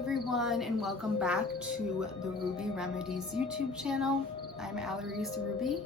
everyone, and welcome back to the Ruby Remedies YouTube channel. I'm Alarise Ruby,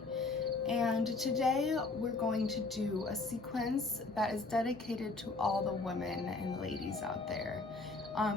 and today we're going to do a sequence that is dedicated to all the women and ladies out there.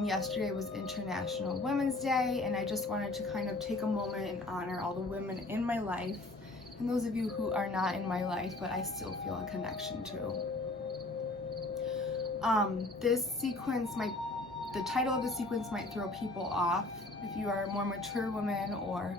Yesterday was International Women's Day, and I just wanted to kind of take a moment and honor all the women in my life, and those of you who are not in my life, but I still feel a connection to. The title of the sequence might throw people off if you are a more mature woman, or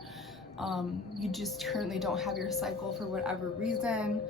you just currently don't have your cycle for whatever reason.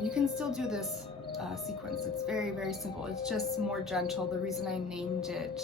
You can still do this sequence. It's very, very simple. It's just more gentle. The reason I named it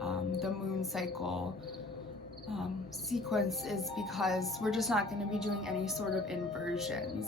the moon cycle sequence is because we're just not going to be doing any sort of inversions.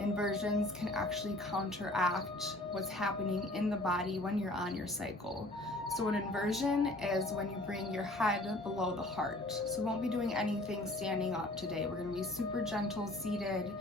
Inversions can actually counteract what's happening in the body when you're on your cycle. So an inversion is when you bring your head below the heart. So we won't be doing anything standing up today. We're going to be super gentle seated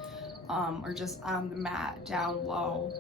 or just on the mat down low.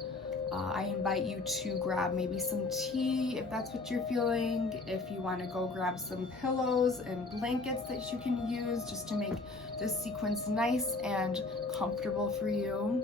I invite you to grab maybe some tea if that's what you're feeling. If you want to go grab some pillows and blankets that you can use just to make this sequence nice and comfortable for you.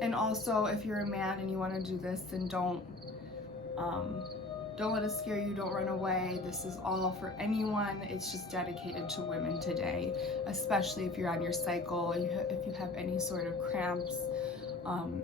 And also, if you're a man and you want to do this, then don't let it scare you. Don't run away. This is all for anyone. It's just dedicated to women today, especially if you're on your cycle, if you have any sort of cramps.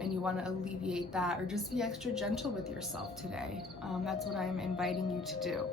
And you want to alleviate that, or just be extra gentle with yourself today. That's what I'm inviting you to do.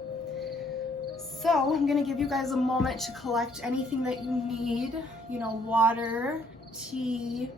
So I'm going to give you guys a moment to collect anything that you need, water, tea,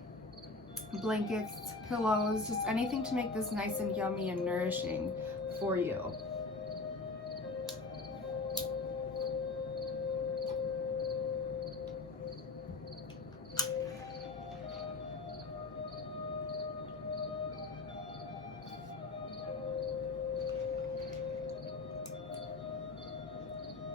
blankets, pillows, just anything to make this nice and yummy and nourishing for you.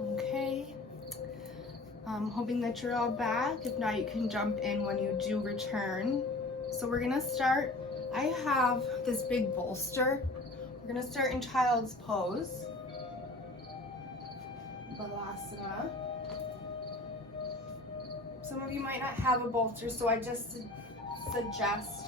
Okay, I'm hoping that you're all back. If not, you can jump in when you do return. So we're gonna start. I have this big bolster. We're gonna start in child's pose, Mālāsana. Some of you might not have a bolster, so I just suggest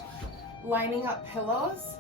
lining up pillows.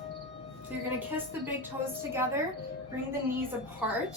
So you're gonna kiss the big toes together, bring the knees apart,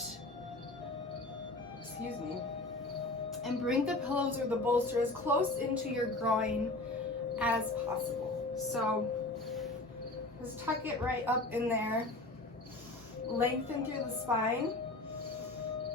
and bring the pillows or the bolster as close into your groin as possible. So just tuck it right up in there, lengthen through the spine,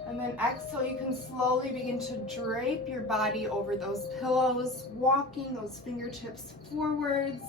and then exhale. You can slowly begin to drape your body over those pillows, walking those fingertips forwards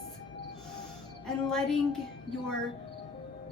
and letting your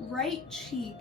right cheek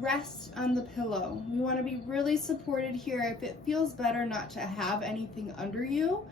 rest on the pillow. You want to be really supported here. If it feels better not to have anything under you,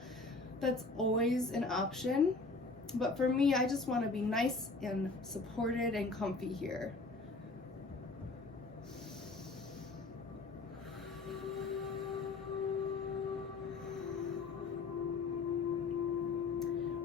that's always an option. But for me, I just want to be nice and supported and comfy here.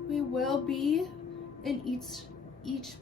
We will be in each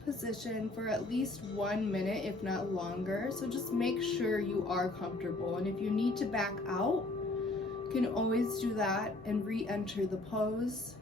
position for at least 1 minute, if not longer. So just make sure you are comfortable. And if you need to back out, you can always do that and re-enter the pose.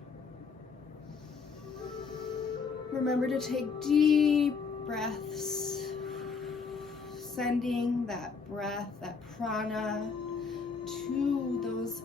Remember to take deep breaths, sending that breath, that prana, to those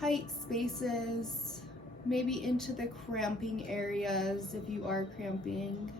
tight spaces, maybe into the cramping areas if you are cramping.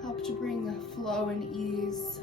Help to bring flow and ease.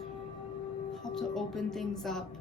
Help to open things up.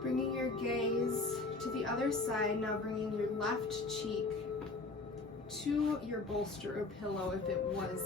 Bringing your gaze to the other side, now bringing your left cheek to your bolster or pillow if it was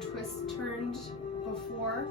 twist turned before.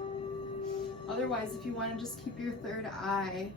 Otherwise, if you want to just keep your third eye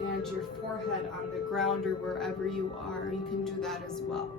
and your forehead on the ground or wherever you are, you can do that as well.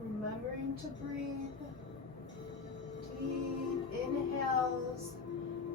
Remembering to breathe deep inhales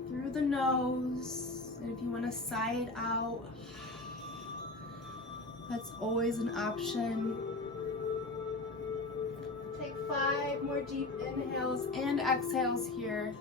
through the nose, and if you want to sigh it out, that's always an option. Take 5 more deep inhales and exhales here.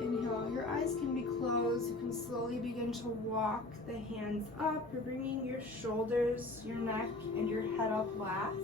Inhale, your eyes can be closed. You can slowly begin to walk the hands up. You're bringing your shoulders, your neck, and your head up last.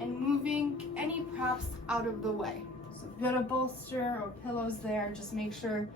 And moving any props out of the way. So if you've got a bolster or pillows there, just make sure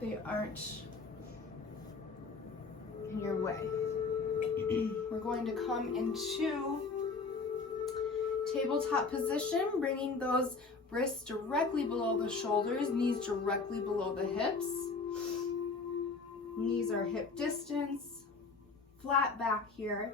they aren't in your way. We're going to come into tabletop position, bringing those wrists directly below the shoulders, knees directly below the hips. Knees are hip distance, flat back here.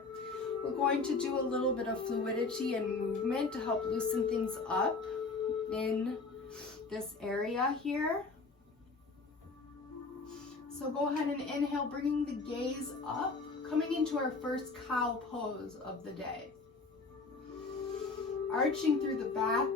We're going to do a little bit of fluidity and movement to help loosen things up in this area here. So go ahead and inhale, bringing the gaze up, coming into our first cow pose of the day. Arching through the back,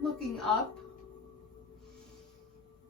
looking up.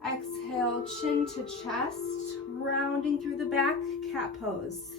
Exhale, chin to chest, rounding through the back, cat pose.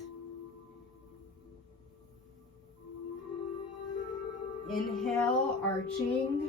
Inhale, arching,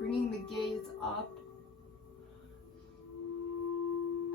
bringing the gaze up.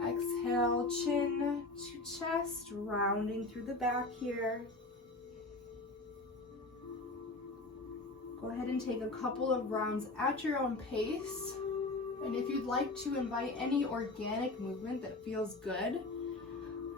Exhale, chin to chest, rounding through the back here. Go ahead and take a couple of rounds at your own pace. And if you'd like to invite any organic movement that feels good,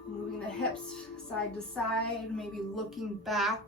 moving the hips side to side, maybe looking back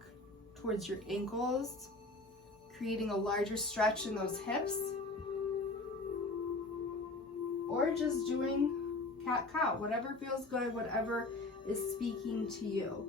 towards your ankles, creating a larger stretch in those hips, or just doing cat-cow, whatever feels good, whatever is speaking to you.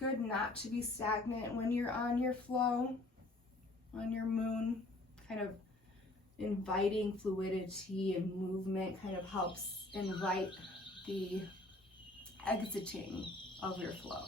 Good not to be stagnant when you're on your flow, on your moon. Kind of inviting fluidity and movement kind of helps invite the exiting of your flow.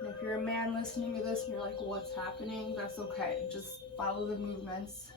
And if you're a man listening to this and you're like, what's happening? That's okay. Just follow the movements.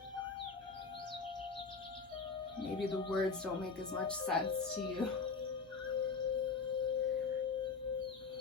Maybe the words don't make as much sense to you.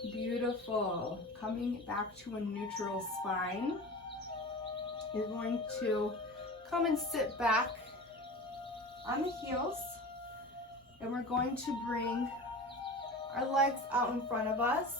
Beautiful. Coming back to a neutral spine. You're going to come and sit back on the heels. And we're going to bring our legs out in front of us.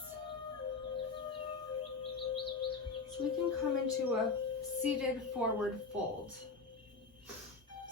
So we can come into a seated forward fold.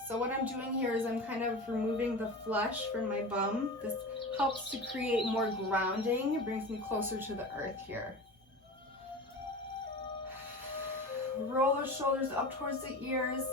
So what I'm doing here is I'm kind of removing the flesh from my bum. This helps to create more grounding. It brings me closer to the earth here. Roll the shoulders up towards the ears.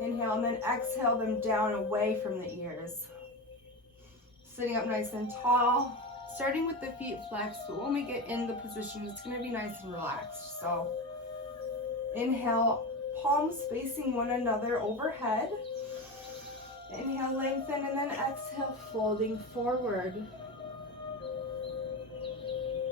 Inhale, and then exhale them down away from the ears. Sitting up nice and tall. Starting with the feet flexed, but when we get in the position, it's going to be nice and relaxed. So inhale, palms facing one another overhead. Inhale, lengthen, and then exhale, folding forward.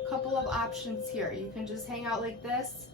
Couple of options here. You can just hang out like this.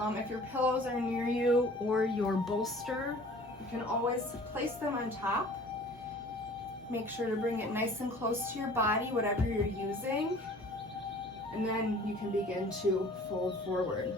If your pillows are near you or your bolster, you can always place them on top. Make sure to bring it nice and close to your body, whatever you're using. And then you can begin to fold forward.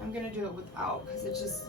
I'm gonna do it without because it just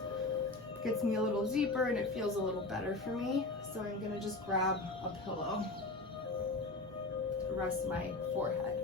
gets me a little deeper and it feels a little better for me. So I'm gonna just grab a pillow to rest my forehead.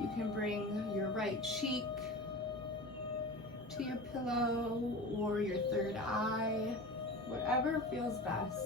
You can bring your right cheek to your pillow or your third eye, whatever feels best.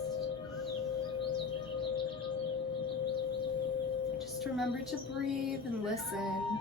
Just remember to breathe and listen.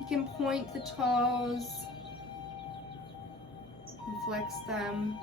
You can point the toes and flex them,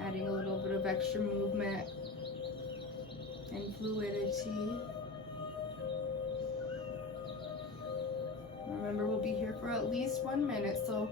adding a little bit of extra movement and fluidity. Remember, we'll be here for at least 1 minute, so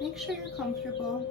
make sure you're comfortable.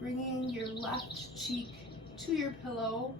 Bringing your left cheek to your pillow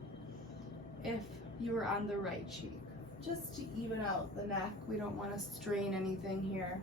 if you are on the right cheek, just to even out the neck. We don't want to strain anything here.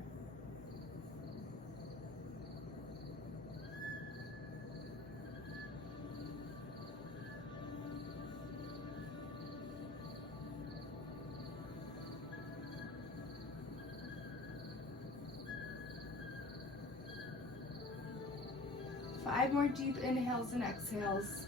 Five more deep inhales and exhales.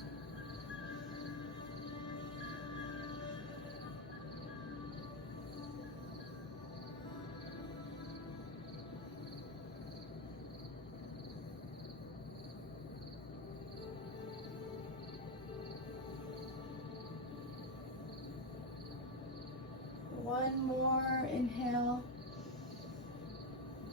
One more inhale,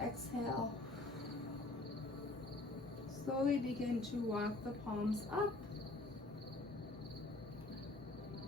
exhale. Slowly begin to walk the palms up,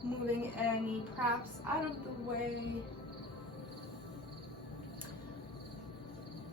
moving any props out of the way.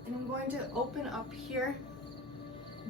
And I'm going to open up here,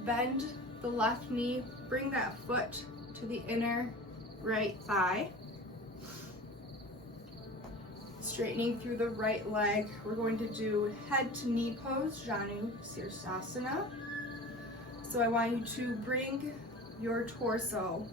bend the left knee, bring that foot to the inner right thigh. Straightening through the right leg, we're going to do head to knee pose, Janu Sirsasana. So I want you to bring your torso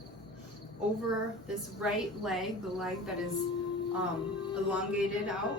over this right leg, the leg that is elongated out.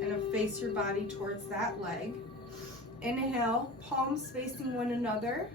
Kind of face your body towards that leg. Inhale, palms facing one another.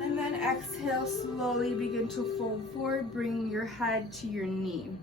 And then exhale, slowly begin to fold forward, bringing your head to your knee.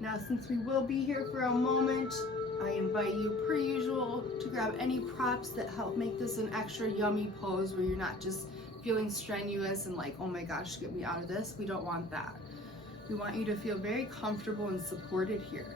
Now, since we will be here for a moment, I invite you, per usual, to grab any props that help make this an extra yummy pose where you're not just feeling strenuous and like, oh my gosh, get me out of this. We don't want that. We want you to feel very comfortable and supported here.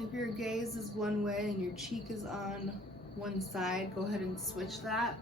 If your gaze is one way and your cheek is on one side, go ahead and switch that.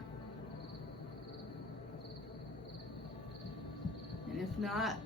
And if not,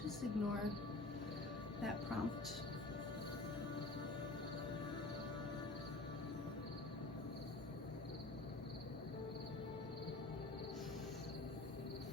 just ignore that prompt.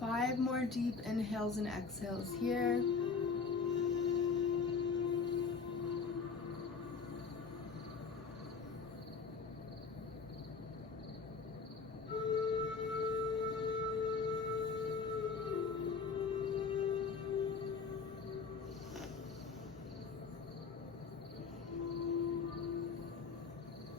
Five more deep inhales and exhales here.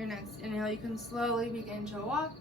your next inhale, you can slowly begin to walk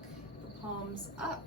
the palms up,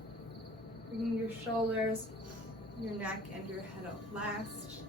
bringing your shoulders, your neck, and your head up last.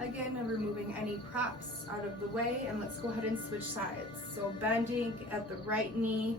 Again, I'm removing any props out of the way, and let's go ahead and switch sides. So bending at the right knee,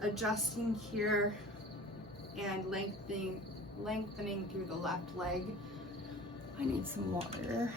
adjusting here, and lengthening through the left leg. I need some water.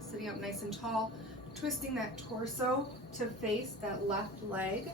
Sitting up nice and tall, twisting that torso to face that left leg.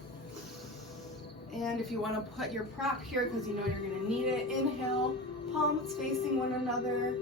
And if you want to put your prop here because you know you're going to need it, inhale, palms facing one another.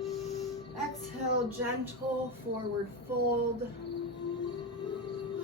Exhale, gentle forward fold.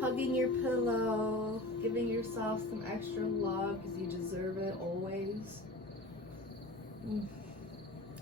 Hugging your pillow, giving yourself some extra love because you deserve it always.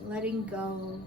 Letting go.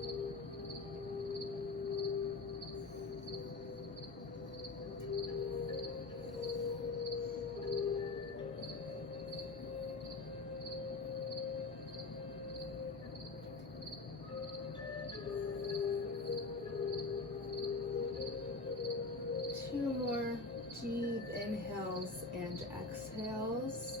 Two more deep inhales and exhales.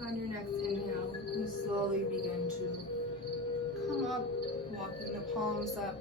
On your next inhale, you can slowly begin to come up, walking the palms up,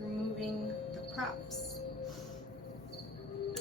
removing the props.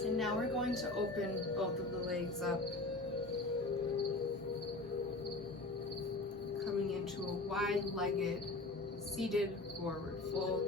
And now we're going to open both of the legs up, coming into a wide-legged, seated forward fold.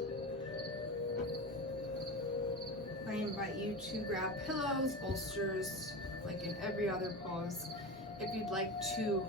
I invite you to grab pillows, bolsters, like in every other pose. If you'd like to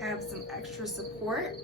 have some extra support,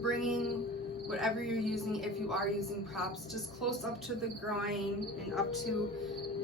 bringing whatever you're using, if you are using props, just close up to the groin and up to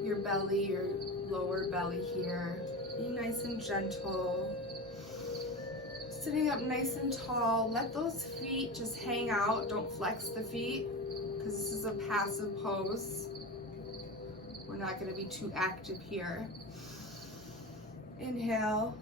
your belly, your lower belly here. Be nice and gentle. Sitting up nice and tall, let those feet just hang out. Don't flex the feet because this is a passive pose. We're not going to be too active here. Inhale,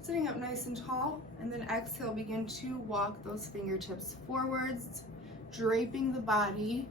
sitting up nice and tall, and then exhale, begin to walk those fingertips forwards, draping the body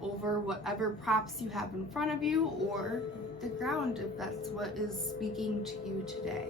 over whatever props you have in front of you or the ground if that's what is speaking to you today.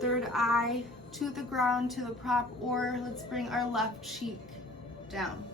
Third eye to the ground, to the prop, or let's bring our left cheek down.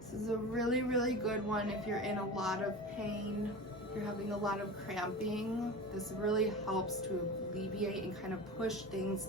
This is a really, really good one if you're in a lot of pain, if you're having a lot of cramping. This really helps to alleviate and kind of push things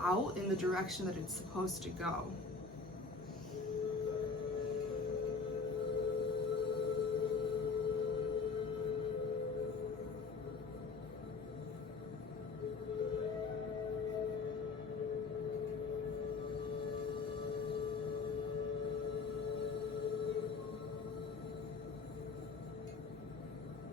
out in the direction that it's supposed to go.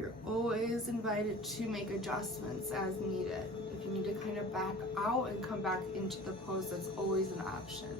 You're always invited to make adjustments as needed. If you need to kind of back out and come back into the pose, that's always an option.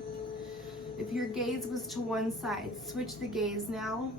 If your gaze was to one side, switch the gaze now.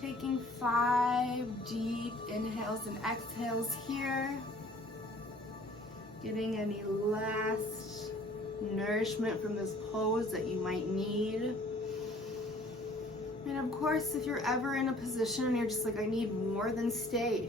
Taking 5 deep inhales and exhales here. Getting any last nourishment from this pose that you might need. And of course, if you're ever in a position and you're just like, I need more, then stay.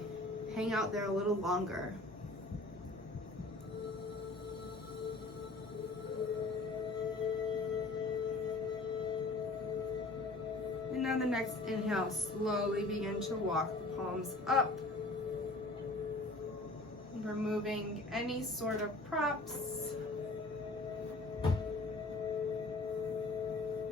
Hang out there a little longer. And on the next inhale, slowly begin to walk the palms up. Removing any sort of props.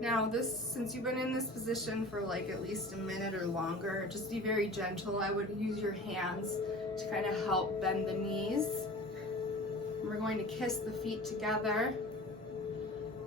Now since you've been in this position for like at least a minute or longer, just be very gentle. I would use your hands to kind of help bend the knees. We're going to kiss the feet together.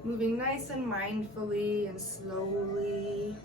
Moving nice and mindfully and slowly,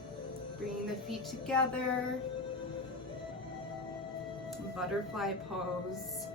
bringing the feet together, butterfly pose.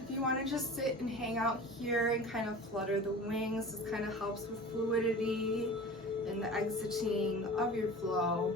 If you want to just sit and hang out here and kind of flutter the wings, this kind of helps with fluidity and the exiting of your flow.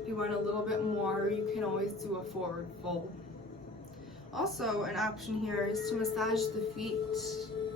If you want a little bit more, you can always do a forward fold. Also, an option here is to massage the feet.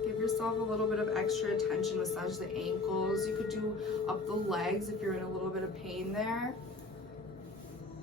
Give yourself a little bit of extra attention. Massage the ankles. You could do up the legs if you're in a little bit of pain there.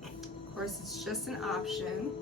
Of course, it's just an option.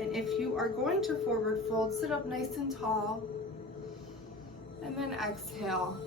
And if you are going to forward fold, sit up nice and tall. And then exhale.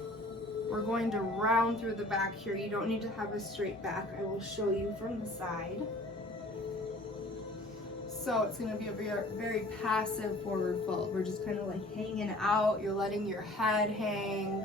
We're going to round through the back here. You don't need to have a straight back. I will show you from the side. So it's going to be a very, very passive forward fold. We're just kind of like hanging out. You're letting your head hang.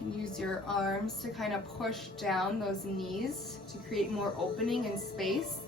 You can use your arms to kind of push down those knees to create more opening and space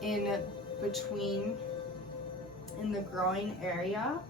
in between in the groin area.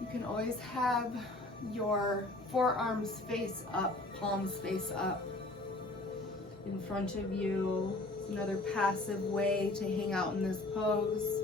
You can always have your forearms face up, palms face up in front of you. It's another passive way to hang out in this pose.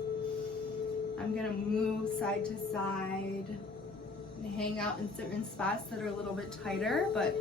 I'm gonna move side to side and hang out in certain spots that are a little bit tighter, but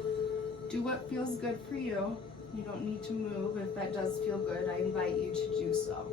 do what feels good for you. You don't need to move. If that does feel good, I invite you to do so.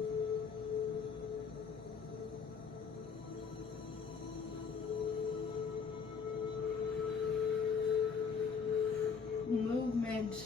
Movement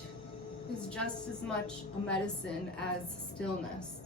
is just as much a medicine as stillness.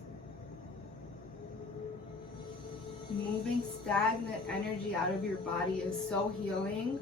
Moving stagnant energy out of your body is so healing.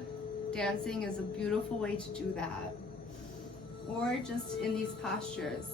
Dancing is a beautiful way to do that. Or just in these postures,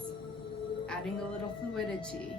adding a little fluidity.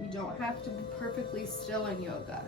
You don't have to be perfectly still in yoga.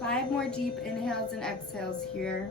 Five more deep inhales and exhales here.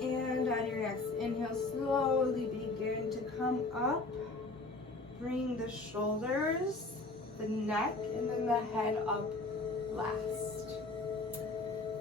And on your next inhale, slowly begin to come up. Bring the shoulders, the neck, and then the head up last.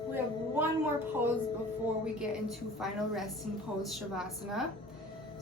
We have one more pose before we get into final resting pose, Shavasana.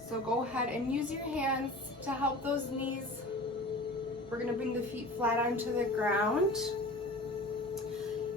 So go ahead and use your hands to help those knees. We're gonna bring the feet flat onto the ground.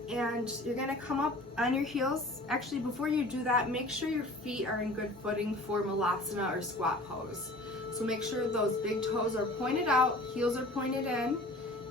And you're gonna come up on your heels. Actually, before you do that, make sure your feet are in good footing for Mālāsana or squat pose. So make sure those big toes are pointed out, heels are pointed in,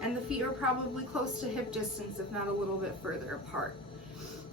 and the feet are probably close to hip distance, if not a little bit further apart.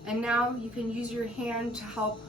And now you can use your hand to help,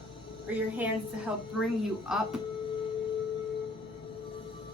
or your hands to help bring you up.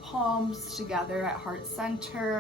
Palms together at heart center.